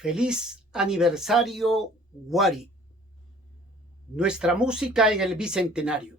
Feliz aniversario, Huari. Nuestra música en el bicentenario.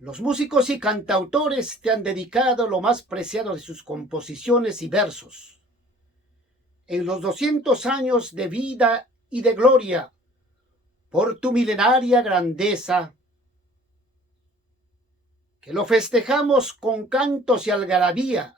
Los músicos y cantautores te han dedicado lo más preciado de sus composiciones y versos. En los 200 años de vida y de gloria, por tu milenaria grandeza, que lo festejamos con cantos y algarabía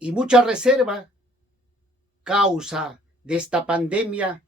y mucha reserva, causa de esta pandemia,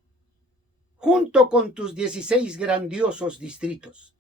junto con tus 16 grandiosos distritos.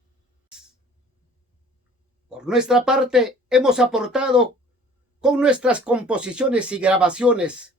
Por nuestra parte, hemos aportado con nuestras composiciones y grabaciones,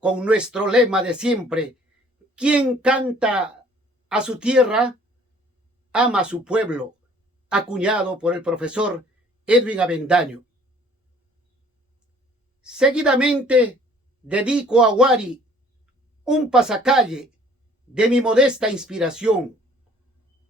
con nuestro lema de siempre: quien canta a su tierra, ama a su pueblo, acuñado por el profesor Edwin Avendaño. Seguidamente, dedico a Huari un pasacalle de mi modesta inspiración.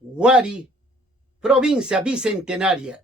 Huari, provincia bicentenaria.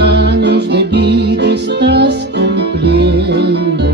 Años de vida estás cumpliendo,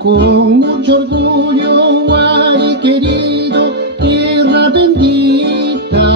con mucho orgullo, Huari querido, tierra bendita,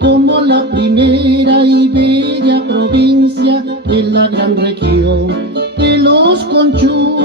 como la primera y bella provincia de la gran región de los Conchucos.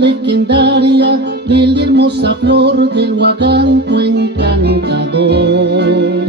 Legendaria de la hermosa flor del huacanco encantador,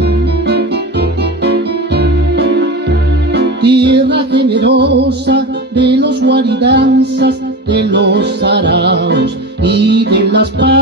tierra generosa de los huaridanzas, de los saraos y de las payas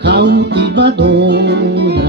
cautivadoras.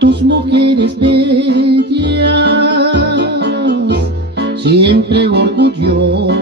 Tus mujeres bellas, siempre orgullosa,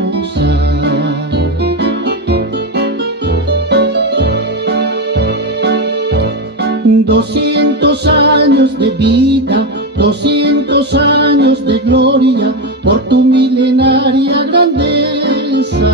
200 años de vida, 200 años de gloria, por tu milenaria grandeza.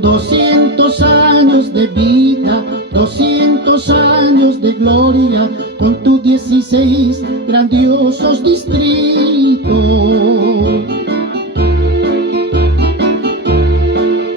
200 años de vida, 200 años de gloria, con tus 16 grandiosos distritos.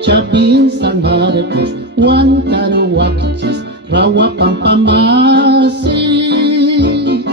Chapín, San Marcos, Huantaruachis, Rahuapampamasi,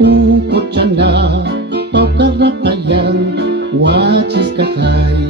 Ucochaná, Paucarrapayán, Huachis-Cajay,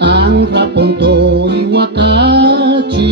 Anraponto y Huacachi,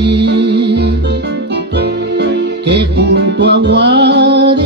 que junto a Huari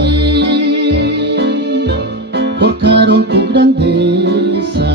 forjaron tu grandeza.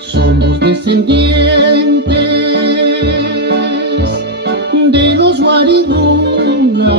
Somos descendientes de los Huariruna,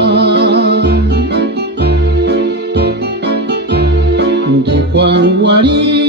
de Juan Huari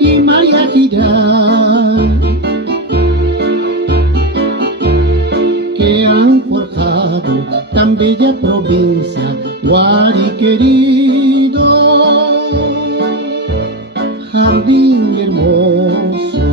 y María Girán, que han forjado tan bella provincia, Huari querido, jardín hermoso,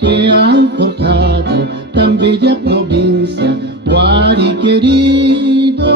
que han forjado tan bella provincia, Huari querido,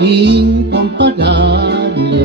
incomparable.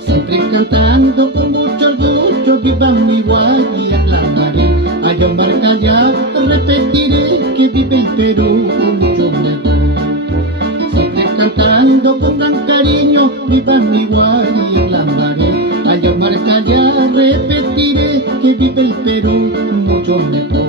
Siempre cantando con mucho orgullo, viva mi Huari, aclamaré, a John Barcaya, repetir repetiré que vive el Perú mucho mejor. Siempre cantando con gran cariño, viva mi Guari en la marea. Al llamar callar repetiré que vive el Perú mucho mejor.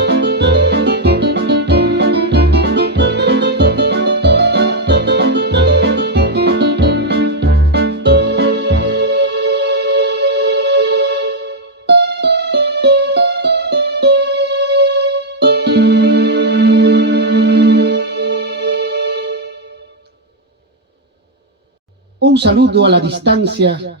Un saludo a la distancia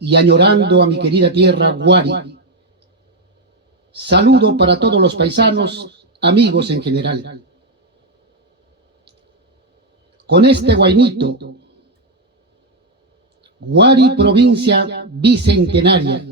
y añorando a mi querida tierra Guari. Saludo para todos los paisanos, amigos en general. Con este guainito, Guari, provincia bicentenaria.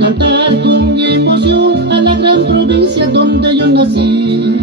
Cantar con emoción a la gran provincia donde yo nací.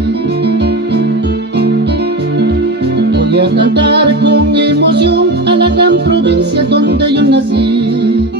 Voy a cantar con emoción a la gran provincia donde yo nací.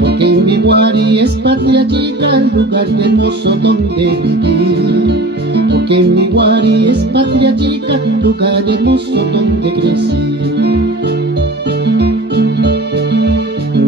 Porque en mi Guari es patria chica, lugar hermoso donde viví. Porque en mi Guari es patria chica, lugar hermoso donde crecí.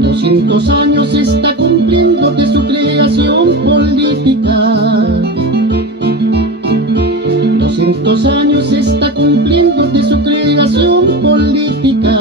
200 años está cumpliendo de su creación política. 200 años está cumpliendo de su creación política.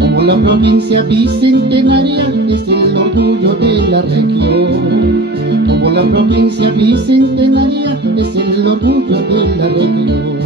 Como la provincia bicentenaria es el orgullo de la región. Como la provincia bicentenaria es el orgullo de la región.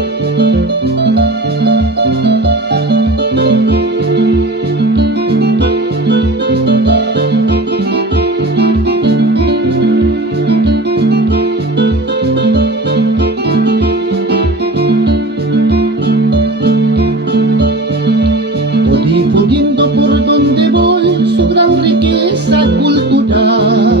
Difundiendo por donde voy su gran riqueza cultural.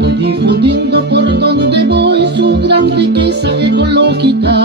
Voy difundiendo por donde voy su gran riqueza ecológica.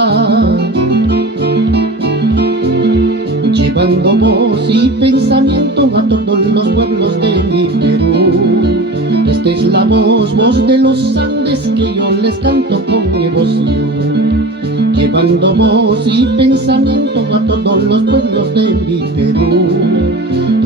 Llevando voz y pensamiento a todos los pueblos de mi Perú. Esta es la voz de los Andes que yo les canto con emoción. Llevando voz y pensamiento a todos los pueblos de mi Perú.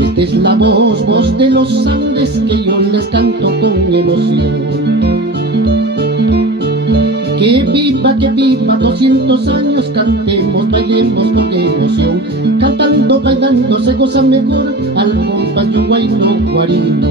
Esta es la voz de los Andes que yo les canto con emoción. Que viva 200 años, cantemos, bailemos con emoción. Cantando, bailando se goza mejor al compás de un guayno guarino.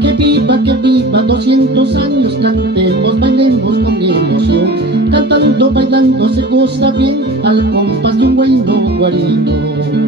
Que viva 200 años, cantemos, bailemos con emoción. Cantando, bailando se goza bien al compás de un guayno guarino.